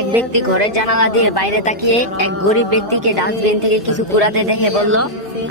এক ব্যক্তি ঘরের জানালা দিয়ে বাইরে তাকিয়ে এক গরিব ব্যক্তিকে ডাস্টবিন থেকে কিছু কুড়াতে দেখে বলল,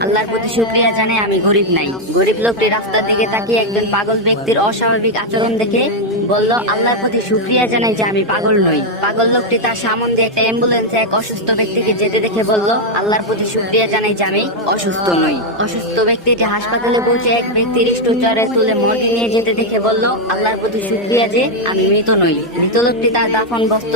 আল্লাহর প্রতি শুকরিয়া জানাই আমি গরিব নাই। গরিব লোকটি রাস্তার দিকে তাকিয়ে একজন পাগল ব্যক্তির অস্বাভাবিক আচরণ দেখে বলল, আল্লাহর প্রতি শুকরিয়া জানাই যে আমি পাগল নই। পাগল লোকটি তার সামনে দিয়ে একটা অ্যাম্বুলেন্সে এক অসুস্থ ব্যক্তিকে যেতে দেখে বলল, আল্লাহর প্রতি শুকরিয়া জানাই যে আমি অসুস্থ নই। অসুস্থ ব্যক্তিটি হাসপাতালে পৌঁছে এক ব্যক্তির স্ট্রেচারে তুলে মর্গে নিয়ে যেতে দেখে বলল, আল্লাহর প্রতি শুকরিয়া যে আমি মৃত নই। মৃত লোকটি তার দাফন বস্ত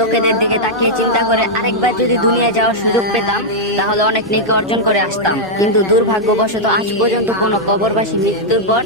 লোকেদের দিকে তাকিয়ে চিন্তা করে, আরেকবার যদি দুনিয়া যাওয়ার সুযোগ পেতাম তাহলে অনেক নেকি অর্জন করে আসতাম, কিন্তু দুর্ভাগ্যবশত আজ পর্যন্ত কোনো কবরবাসী মৃত্যুর পর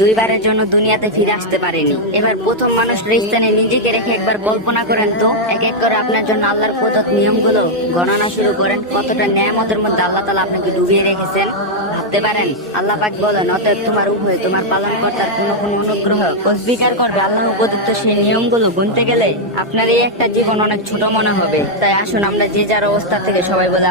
দুইবারের জন্য দুনিয়াতে ফিরে আসতে পারেনি। এবার প্রথম মানুষের স্থানে নিজেকে রেখে একবার কল্পনা করেন তো, এক এক করে আপনার জন্য আল্লাহর প্রদত্ত নিয়মগুলো গণনা শুরু করেন। কতটা নিয়ামতের মধ্যে আল্লাহ তাআলা আপনাকে ডুবিয়ে রেখেছেন ভাবতে পারেন। আল্লাহ পাক বলেন, অতএব তোমার উভয় তোমার পালনকর্তার কোনো অনুগ্রহ অস্বীকার করবে আল্লাহর প্রদত্ত সেই নিয়মগুলো গুনতে গেলে আপনার এই একটা জীবন অনেক ছোট মনে হবে। তাই আসুন আমরা যে যার অবস্থা থেকে সবাই বলে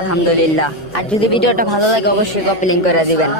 আলহামদুলিল্লাহ। আর যদি ভিডিওটা ভালো লাগে অবশ্যই কপি লিংক করে দিবেন।